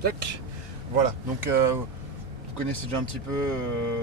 Tac. Voilà, donc vous connaissez déjà un petit peu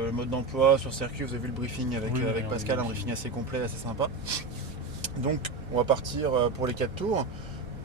le mode d'emploi sur circuit, vous avez vu le briefing avec, Oui, avec on Pascal, a un vu. briefing assez complet, assez sympa. Donc on va partir pour les 4 tours.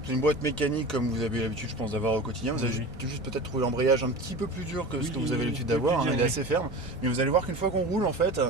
C'est une boîte mécanique comme vous avez l'habitude je pense d'avoir au quotidien. Vous Oui, avez oui. juste peut-être trouvé l'embrayage un petit peu plus dur que ce Oui, que vous avez l'habitude oui, plus d'avoir, hein, dur, il est oui. assez ferme. Mais vous allez voir qu'une fois qu'on roule en fait,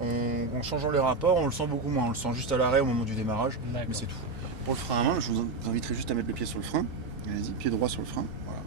en changeant les rapports, on le sent beaucoup moins. On le sent juste à l'arrêt au moment du démarrage, mais D'accord. c'est tout. Pour le frein à main, je vous inviterai juste à mettre le pied sur le frein. Allez-y, pied droit sur le frein. Voilà.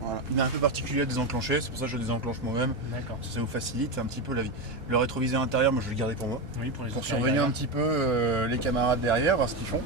Voilà. Il est un peu particulier à désenclencher, c'est pour ça que je le désenclenche moi-même. D'accord. Ça vous facilite un petit peu la vie. Le rétroviseur intérieur, moi je vais le garder pour moi. Oui, pour les Pour autres surveiller derrière. un petit peu les camarades derrière, voir ce qu'ils font.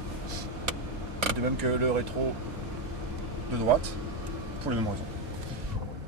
De même que le rétro de droite, pour les mêmes raisons.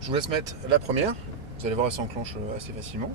Je vous laisse mettre la première. Vous allez voir, elle s'enclenche assez facilement.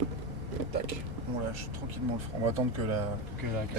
Tac, on lâche tranquillement le frein. On va attendre que la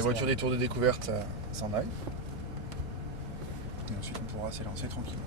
voiture des tours de découverte s'en aille. Et ensuite on pourra s'élancer tranquillement.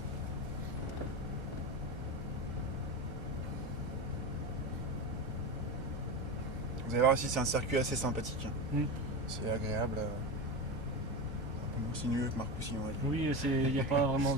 Vous allez voir ici, c'est un circuit assez sympathique. Mm. C'est agréable. Un peu moins sinueux que Marcoussis, on va dire. Oui, il n'y a pas vraiment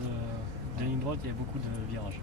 de ligne droite, il y a beaucoup de virages.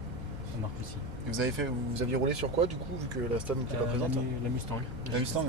Ça marque aussi. Et vous aviez roulé sur quoi du coup, vu que la Stone n'était pas présente? La Mustang. La Mustang.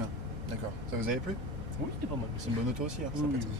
D'accord. Ça vous avait plu? Oui, c'était pas mal. C'est une bonne auto aussi, hein, Oui, sympathique. oui.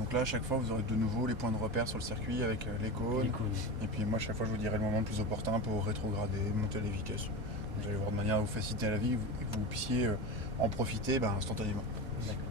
Donc là, à chaque fois, vous aurez de nouveau les points de repère sur le circuit avec les cônes. L'icône. Et puis moi, à chaque fois, je vous dirai le moment le plus opportun pour rétrograder, monter les vitesses. Vous allez voir de manière à vous faciliter la vie et que vous puissiez en profiter instantanément. D'accord.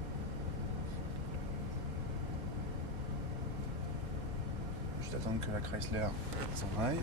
Juste attendre que la Chrysler s'en aille.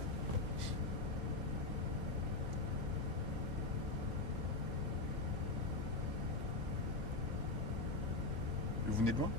Vous venez de loin?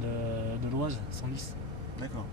De l'Oise, 110. D'accord.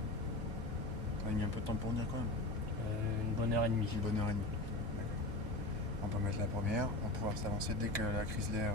Ça a mis un peu de temps pour venir quand même. Une bonne heure et demie. Une bonne heure et demie. D'accord. On peut mettre la première, on va pouvoir s'avancer dès que la Chrysler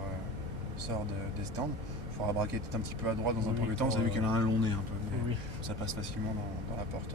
sort des stands. Il faudra braquer peut-être un petit peu à droite dans un premier temps. Vous avez vu qu'elle a un long nez un peu. Mais Oui. ça passe facilement dans la porte.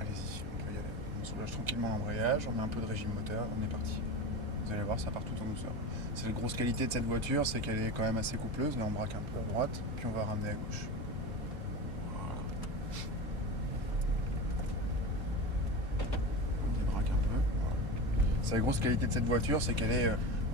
Allez-y, on peut y aller. On soulage tranquillement l'embrayage, on met un peu de régime moteur, on est parti. Vous allez voir, ça part tout en douceur. C'est la grosse qualité de cette voiture, c'est qu'elle est quand même assez coupleuse. Là, on braque un peu à droite, puis on va ramener à gauche. Voilà. On débraque un peu. Voilà. C'est la grosse qualité de cette voiture, c'est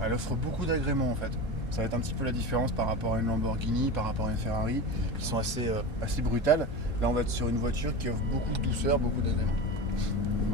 elle offre beaucoup d'agréments en fait. Ça va être un petit peu la différence par rapport à une Lamborghini, par rapport à une Ferrari, qui sont assez brutales. Là, on va être sur une voiture qui offre beaucoup de douceur, beaucoup d'agréments.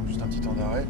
Juste un petit temps d'arrêt.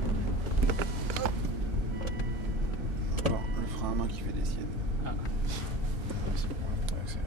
Encore le frein à main qui fait des siennes. Ah. C'est bon, on peut accélérer.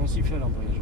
On siffle à l'embrayage.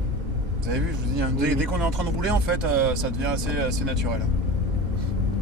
Vous avez vu, je vous dis, hein, dès qu'on est en train de rouler, en fait, ça devient assez naturel.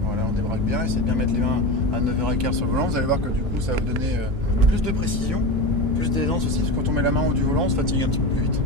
Voilà, on débraque bien, essayez de bien mettre les mains à 9h15 sur le volant. Vous allez voir que du coup, ça va vous donner plus de précision, plus d'aisance aussi, parce que quand on met la main au haut du volant, on se fatigue un petit peu plus vite.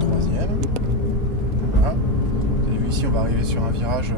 Troisième. Voilà. Vous avez vu ici, on va arriver sur un virage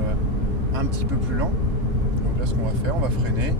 un petit peu plus lent. Donc là, ce qu'on va faire, on va freiner.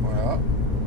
Voilà.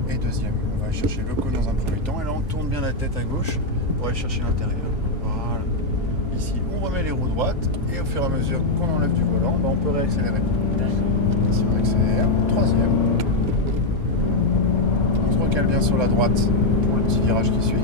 Et deuxième, on va aller chercher le cône dans un premier temps. Et là, on tourne bien la tête à gauche pour aller chercher l'intérieur. Voilà. Ici, on remet les roues droites. Et au fur et à mesure qu'on enlève du volant, on peut réaccélérer. Ici, on accélère. Troisième. On se recale bien sur la droite pour le petit virage qui suit.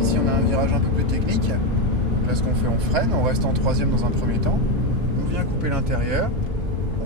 Ici, on a un virage un peu plus technique. Donc là, ce qu'on fait, on freine. On reste en troisième dans un premier temps. On vient couper l'intérieur.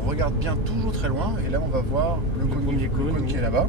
On regarde bien toujours très loin et là on va voir le premier cône qui est là-bas.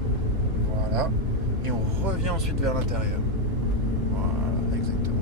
Voilà. Et on revient ensuite vers l'intérieur. Voilà, exactement.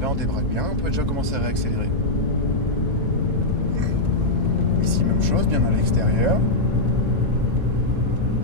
Là on débraque bien, on peut déjà commencer à réaccélérer. Ici même chose, bien à l'extérieur.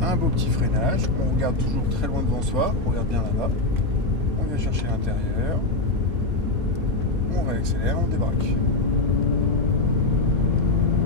Un beau petit freinage. On regarde toujours très loin devant soi. On regarde bien là-bas. On vient chercher l'intérieur. On réaccélère, on débraque.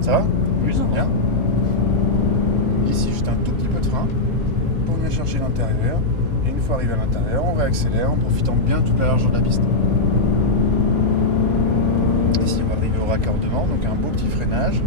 Ça va? Oui, ça va. Bien. Ici, juste un tout petit peu de frein. On vient chercher l'intérieur. Et une fois arrivé à l'intérieur, on réaccélère en profitant bien de toute la largeur de la piste. Ici, on va arriver au raccordement, donc un beau petit freinage.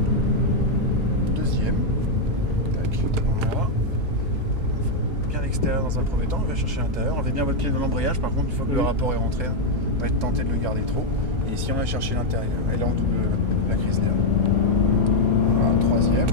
Deuxième. Tac. l'extérieur dans un premier temps, on va chercher l'intérieur. Enlevez bien votre pied dans l'embrayage, par contre, une fois que le rapport est rentré, on va être tenté de le garder trop. Et ici, on va chercher l'intérieur. Et là, on double la Chrysler. Voilà, troisième.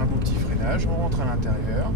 Un beau petit freinage, on rentre à l'intérieur.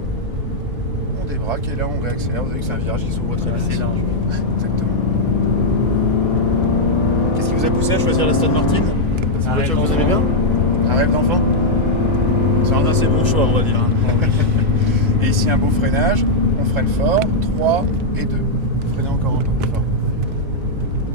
On débraque et là, on réaccélère. Vous avez vu que c'est un virage qui s'ouvre très bien. C'est large. Exactement. Qu'est-ce qui vous a poussé à choisir l'Aston Martin? C'est une voiture que vous aimez bien? Un rêve d'enfant? C'est un assez bon choix, on va dire. Et ici, un beau freinage. On freine fort. 3 et 2. Freinez encore un peu plus fort.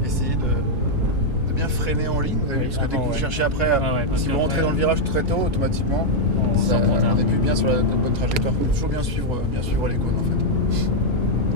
Essayez de bien freiner en ligne. Vous avez vu, parce que dès que vous cherchez après, si vous rentrez dans le virage très tôt, automatiquement, on n'est plus bien sur la bonne trajectoire. Il faut toujours bien suivre les cônes en fait.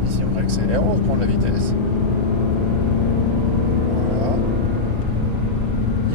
Ici, on réaccélère, on reprend de la vitesse. Voilà.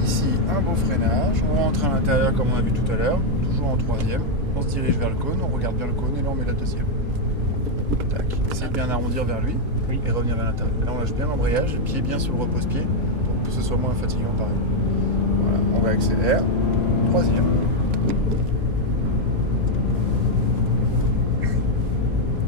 Ici, un beau freinage. On rentre à l'intérieur comme on a vu tout à l'heure. Toujours en troisième. On se dirige vers le cône, on regarde bien le cône et là on met la deuxième. Tac. Essayez de bien arrondir vers lui et revenir vers l'intérieur. Là on lâche bien l'embrayage, le pied bien sur le repose-pied pour que ce soit moins fatigant pareil. Voilà, on réaccélère. Troisième.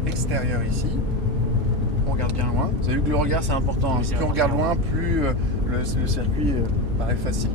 Extérieur ici. On regarde bien loin. Vous avez vu que le regard c'est important. Plus on regarde loin, plus le circuit paraît facile.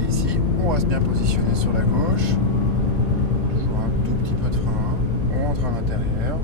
Et ici, on reste bien positionné sur la gauche. Toujours un tout petit peu de frein. On rentre à l'intérieur.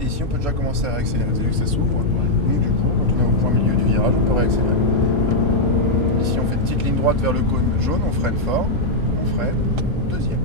Et ici, on peut déjà commencer à réaccélérer. Vous avez vu que ça s'ouvre. Donc du coup, quand on est au point milieu du virage, on peut réaccélérer. Ici, on fait une petite ligne droite vers le cône jaune. On freine fort. On freine. Deuxième.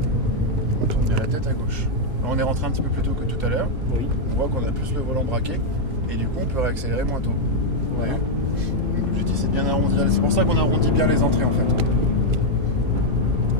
On tourne bien la tête à gauche. Là, on est rentré un petit peu plus tôt que tout à l'heure. Oui. On voit qu'on a plus le volant braqué. Et du coup, on peut réaccélérer moins tôt. Voilà. Donc l'objectif c'est de bien arrondir, c'est pour ça qu'on arrondit bien les entrées en fait.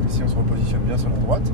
Ici on se repositionne bien sur la droite.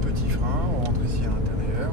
Petit frein, on rentre ici à l'intérieur.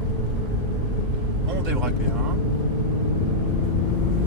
On débraque bien.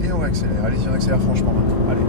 Et on réaccélère. Allez-y, on accélère franchement maintenant. Allez.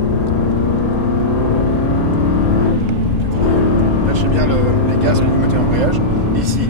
Lâchez bien les gaz quand vous mettez l'embrayage. Ici,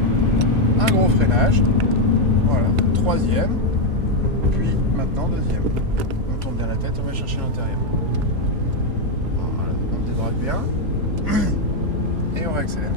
un gros freinage. Voilà. Troisième. Puis maintenant deuxième. On tourne bien la tête, on va chercher l'intérieur. Voilà, on débraque bien. Et on réaccélère.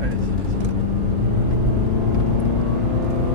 Allez-y, allez-y.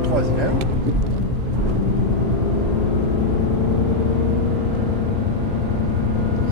Troisième.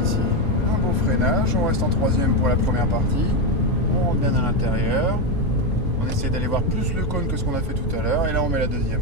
Ici, un beau freinage. On reste en troisième pour la première partie. On rentre bien à l'intérieur. On essaie d'aller voir plus le cône que ce qu'on a fait tout à l'heure. Et là, on met la deuxième.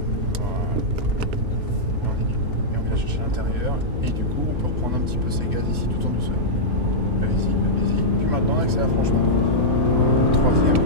Chercher l'intérieur et du coup on peut reprendre un petit peu ces gaz ici tout en douceur. Allez-y, allez-y. Puis maintenant on accélère franchement. Troisième.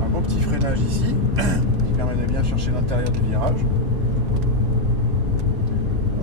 Un beau petit freinage ici qui permet de bien chercher l'intérieur du virage.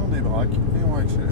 On débraque et on accélère.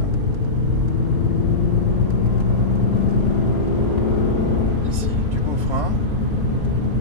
Ici du beau frein.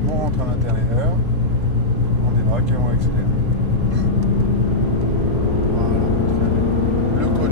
On rentre à l'intérieur. On débraque et on accélère.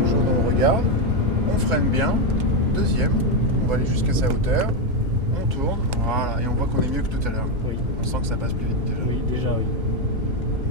Jaune, on regarde, on freine bien, deuxième, on va aller jusqu'à sa hauteur, on tourne, voilà, et on voit qu'on est mieux que tout à l'heure. Oui. On sent que ça passe plus vite déjà. Oui, déjà oui.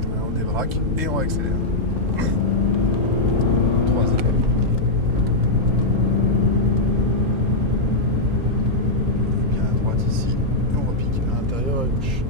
Voilà, on débraque et on accélère. Troisième. Bien à droite ici, et on repique à l'intérieur à gauche.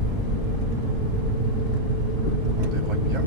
On débraque bien.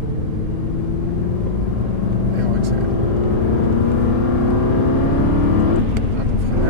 Et on accélère.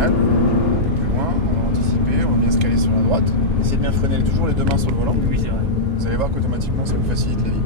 Plus loin, on va anticiper, on va bien se caler sur la droite. Essayez de bien freiner toujours les deux mains sur le volant. Oui, c'est vrai. Vous allez voir qu'automatiquement ça vous facilite la vie.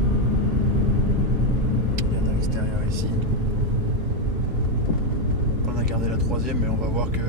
Bien à l'extérieur ici. On a gardé la troisième, mais on va voir que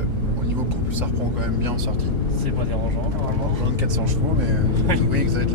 au niveau couple ça reprend quand même bien en sortie. C'est pas dérangeant normalement. On de 400 chevaux, mais vous voyez que vous avez de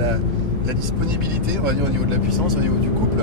la disponibilité, on va dire, au niveau de la puissance, au niveau du couple.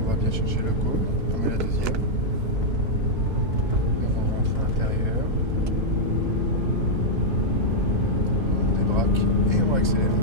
On va bien chercher le cône, on met la deuxième. On rentre à l'intérieur. On débraque et on accélère.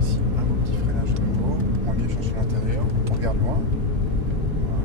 Ici, un beau petit freinage de nouveau. On va bien chercher l'intérieur, on regarde loin.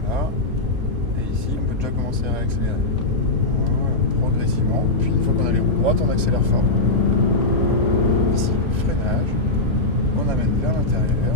Voilà. Et ici, on peut déjà commencer à accélérer. Voilà. progressivement. Puis une fois qu'on a les roues droites, on accélère fort. Ici, freinage. On amène vers l'intérieur.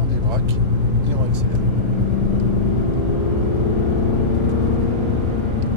On débraque et on accélère.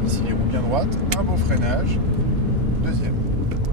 Ici, les roues bien droites. Un beau freinage. Deuxième.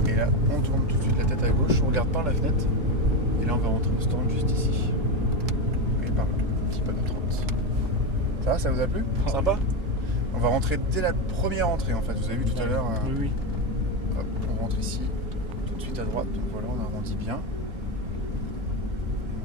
Et là, on tourne tout de suite la tête à gauche. On regarde par la fenêtre. Et là, on va rentrer au stand juste ici. Et par là. Un petit panneau 30. Ça va, ça vous a plu? Sympa? On va rentrer dès la première entrée en fait. Vous avez vu tout à l'heure. Oui. Hop, on rentre ici, tout de suite à droite. Donc voilà, on arrondit bien.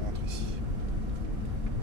On rentre ici.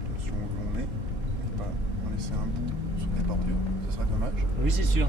Attention où on est. Et pas en laisser un bout sur les bordures. Ça serait dommage. Oui, c'est sûr.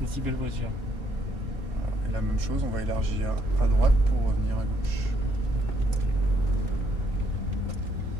Une si belle voiture. Voilà. Et la même chose, on va élargir à droite pour revenir à gauche.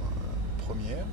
Voilà. Première.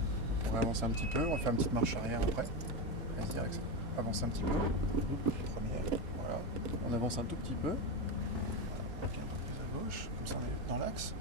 On va avancer un petit peu. On va faire une petite marche arrière après. Vas-y, Alex. Avance un petit peu. Première. Voilà. On avance un tout petit peu. Voilà. Un peu plus à gauche. Comme ça, on est dans l'axe.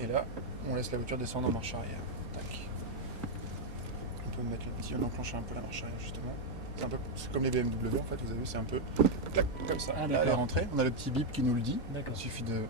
Et là, on laisse la voiture descendre en marche arrière. Tac. On peut mettre le petit. On enclenche un peu la marche arrière, justement. C'est comme les BMW, en fait. Vous avez vu, c'est un peu clac, comme ça. Ah, là, elle est rentrée. On a le petit bip qui nous le dit. D'accord. Il suffit de.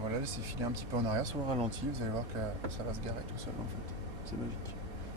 Voilà, laisser filer un petit peu en arrière sur le ralenti. Vous allez voir que ça va se garer tout seul, en fait. C'est magique.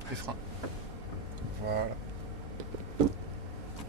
Les freins. Voilà.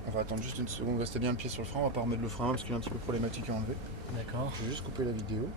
On va attendre juste une seconde, restez bien le pied sur le frein, on va pas remettre le frein parce qu'il est un petit peu problématique à enlever. D'accord. Je vais juste couper la vidéo.